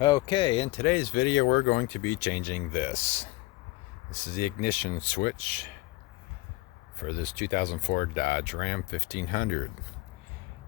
Okay, in today's video we're going to be changing this. This is the ignition switch for this 2004 Dodge Ram 1500.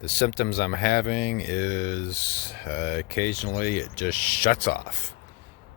The symptoms I'm having is occasionally it just shuts off.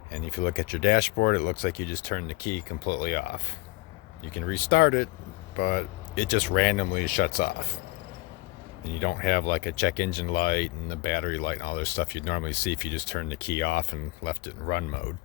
And if you look at your dashboard, it looks like you just turned the key completely off. You can restart it, but it just randomly shuts off. And you don't have like a check engine light and the battery light and all this stuff you'd normally see if you just turned the key off and left it in run mode.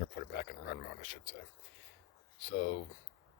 Or put it back in run mode, I should say. So,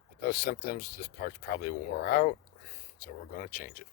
with those symptoms, this part's probably wore out, so we're going to change it.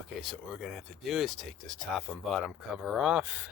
Okay, so what we're going to have to do is take this top and bottom cover off.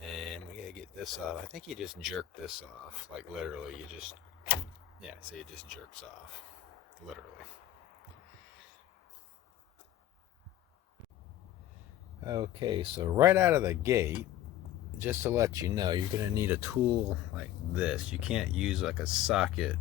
And we got to get this off. I think you just jerk this off. Like literally, you just... Yeah, see, it just jerks off, literally. Okay, so right out of the gate, just to let you know, you're going to need a tool like this. You can't use like a socket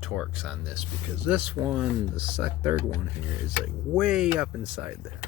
Torx on this because this one, the third one here, is like way up inside there.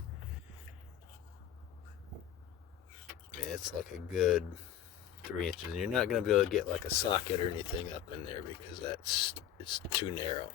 It's like a good 3 inches, and you're not going to be able to get like a socket or anything up in there because it's too narrow.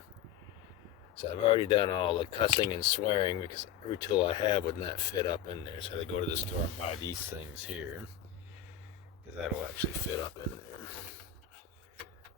So I've already done all the cussing and swearing because every tool I have would not fit up in there. So I had to go to the store and buy these things here because that'll actually fit up in there.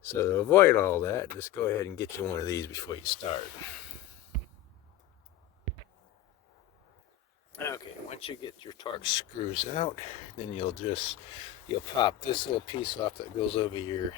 So to avoid all that, just go ahead and get you one of these before you start. Okay, once you get your Torx screws out, then you'll pop this little piece off that goes over your,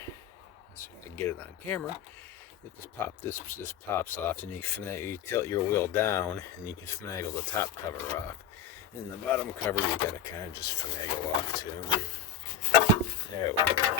so you can get it on camera. You just pop this pops off, and you tilt your wheel down, and you can finagle the top cover off. And the bottom cover, you gotta kind of just finagle off too. There we go.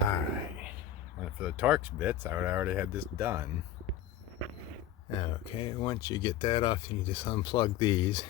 Alright. Well, for the Torx bits, I would already had this done. Okay, once you get that off, you just unplug these.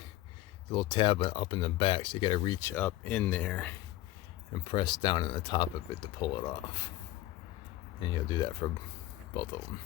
The little tab up in the back, so you got to reach up in there and press down on the top of it to pull it off. And you'll do that for both of them.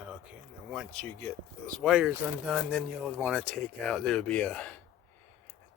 Okay, now once you get those wires undone, then you'll want to take out, there'll be a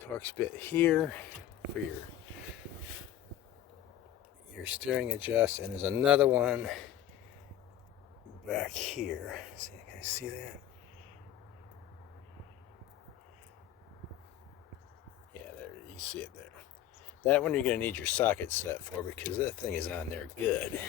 Torx bit here for your steering adjust, and there's another one back here. See, can you see that? Yeah, there, you can see it there. That one you're going to need your socket set for because that thing is on there good.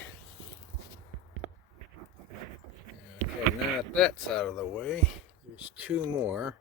Okay, now that that's out of the way, there's two more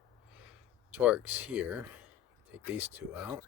Torx here. Take these two out.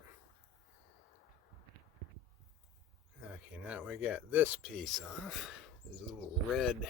Okay, now we got this piece off. There's a little red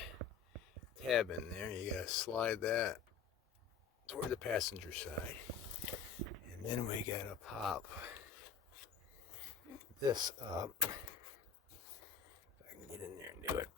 tab in there. You gotta slide that toward the passenger side. And then we gotta pop this up. If I can get in there and do it.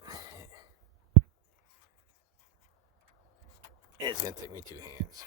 It's gonna take me 2 hands.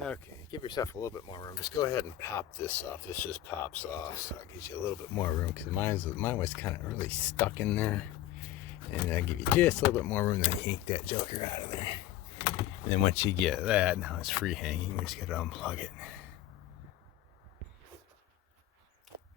Okay, give yourself a little bit more room. Just go ahead and pop this off. This just pops off, so it gives you a little bit more room because mine was kind of really stuck in there. And I'll give you just a little bit more room to yank that joker out of there. And then once you get that, now it's free hanging. We just got to unplug it.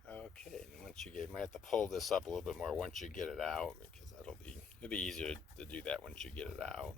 Okay, and once you might have to pull this up a little bit more once you get it out because it'll be easier to do that once you get it out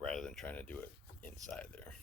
rather than trying to do it inside there.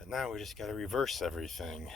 And now we just got to reverse everything.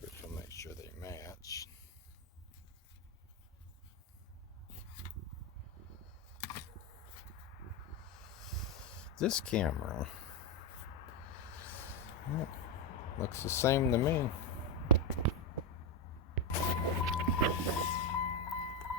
First we'll make sure they match. This camera looks the same to me.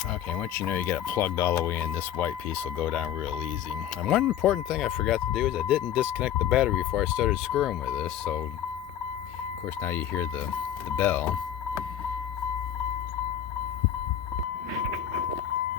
Okay, once you know you get it plugged all the way in, this white piece will go down real easy. And one important thing I forgot to do is I didn't disconnect the battery before I started screwing with this, so of course now you hear the bell.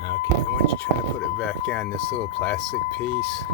Okay, and once you try to put it back on, this little plastic piece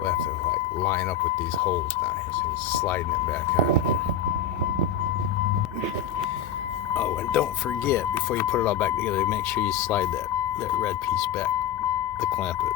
will have to like line up with these holes down here, so you're sliding it back on. Oh, and don't forget, before you put it all back together, make sure you slide that that red piece back to clamp it.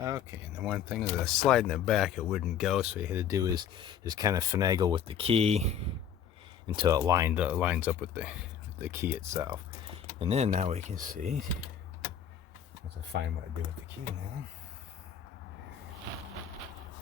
Okay, and the one thing is the slide in the back, it wouldn't go, so what you had to do is kind of finagle with the key until it lines up with the key itself. And then now we can see, let's find what I do with the key now.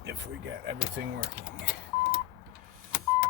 If we got everything working.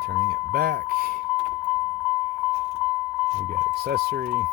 Turning it back. We got accessory.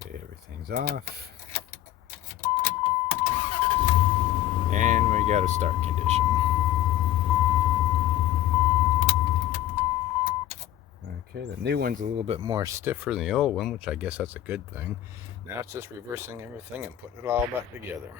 Okay, everything's off. And we got a start condition. Okay, the new one's a little bit more stiffer than the old one, which I guess that's a good thing. Now it's just reversing everything and putting it all back together.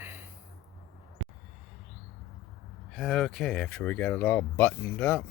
Okay, after we got it all buttoned up,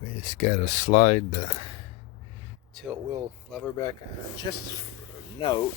we just gotta slide the tilt wheel lever back on. Just for a note,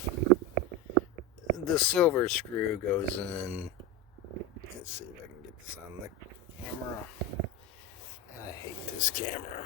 the silver screw goes in. Let's see if I can get this on the camera. I hate this camera.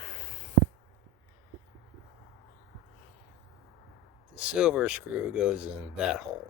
The silver screw goes in that hole.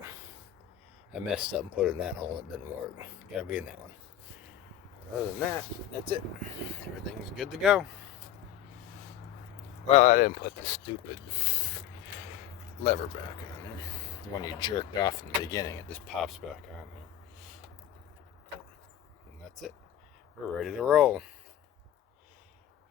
I messed up and put it in that hole and it didn't work. Gotta be in that one. Other than that, that's it. Everything's good to go. Well, I didn't put the stupid lever back on there. The one you jerked off in the beginning, it just pops back on there. And that's it. We're ready to roll.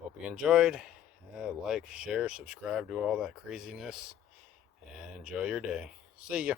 Hope you enjoyed. Like, share, subscribe, do all that craziness. And enjoy your day. See ya.